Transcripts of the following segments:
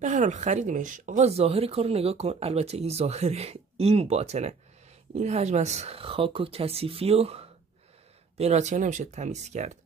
به هر حال خریدیمش. آقا ظاهر کارو نگاه کن، البته این ظاهره، این باطنه. این حجم از خاک و کثیفی و به راحتی نمیشه تمیز کرد.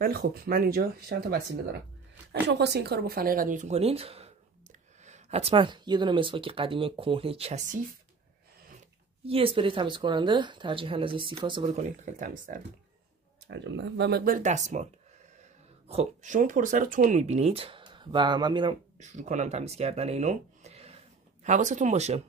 ولی خب من اینجا چند تا وسیله دارم. اگه شما خواستین این کارو با فنای قدیمیتون کنید، حتما یه دونه مسواک قدیمی کهنه کثیف، یه اسپری تمیز کننده، ترجیحاً از این سیفا استفاده کنید، خیلی تمیزتر انجام میدن، و مقدار دستمال. خب شما پروسه رو تون میبینید و من میرم شروع کنم تمیز کردن اینو. حواستون باشه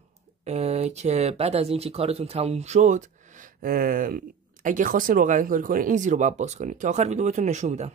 که بعد از اینکه کارتون تموم شد، اگه خواستین روغن کاری کنین این زیرو باید باز کنید که آخر ویدیو بهتون نشون میدم.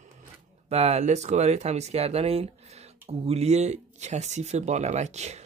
و لسکو برای تمیز کردن این گوگلی کثیف بانمک.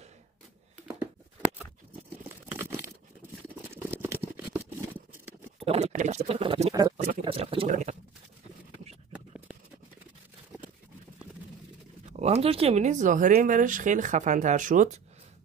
و همونطور که میبینید ظاهر این ورش خیلی خفن‌تر شد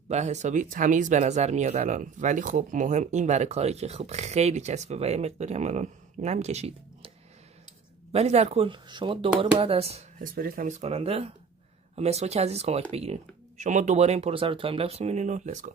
و حسابی تمیز به نظر میاد الان. ولی خب مهم این ور کاری که خب خیلی کثیفه و یه مقداری هم الان نم کشید. ولی در کل شما دوباره باید از اسپری تمیز کننده و مسواک عزیز کمک بگیرید. شما دوباره این پروسه رو تایم لپس می‌بینید و لیتس گو.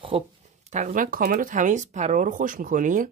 خب تقریبا کامل و تمیز پره‌ها رو خشک می‌کنی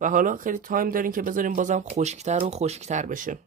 و حالا خیلی تایم دارین که بذارین بازم خشک‌تر و خشک‌تر بشه.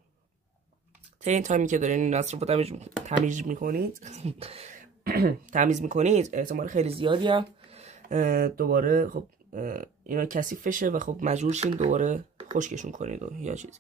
تا این تایمی که دارین این نصر رو تمیز می‌کنید تمیز می‌کنید احتمال خیلی زیادی هم دوباره خب اینا کثیف بشه و خب مجبور شین دوباره خشکشون کنید و یا چیزی.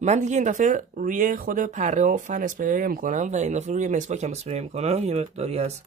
من دیگه این دفعه روی خود پره و فن اسپری میکنم و این دفعه روی مسواک هم اسپری میکنم. یه مقداری از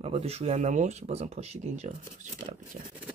مواد شویندمو که بازم پاشید اینجا چه فرقی کرد.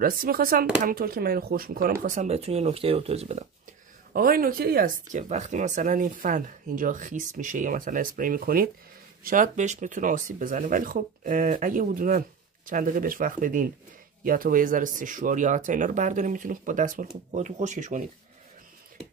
راستی میخواستم همینطور که من اینو خوش میکنم خواستم بهتون یه نکته رو توضیح بدم. آقا این نکته ای است که وقتی مثلا این فن اینجا خیس میشه یا مثلا اسپری میکنید شاید بهش بتونه آسیب بزنه، ولی خب اگه حدودا چند دقیقه بهش وقت بدین یا تو با یه ذره سشوار یا حتی اینا رو بردارین میتونید با دستمال خوب خودتون خشکش کنید.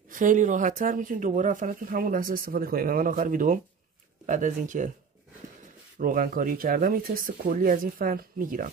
خیلی راحت تر میتونید دوباره فنتون همون لحظه استفاده کنید. من آخر ویدیو بعد از اینکه روغن کاری کردم یه تست کلی از این فن میگیرم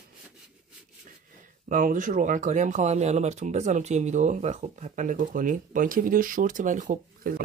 و آموزش روغن کاری هم میخوام همین الان براتون بزنم توی این ویدیو و خب حتما نگاه کنید. با اینکه ویدیو شورته ولی خب خیلی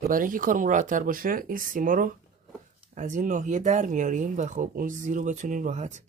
برای اینکه کارمون راحت تر باشه این سیما رو از این ناحیه در میاریم و خب اون زیر رو بتونیم راحت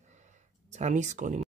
تمیز کنیم.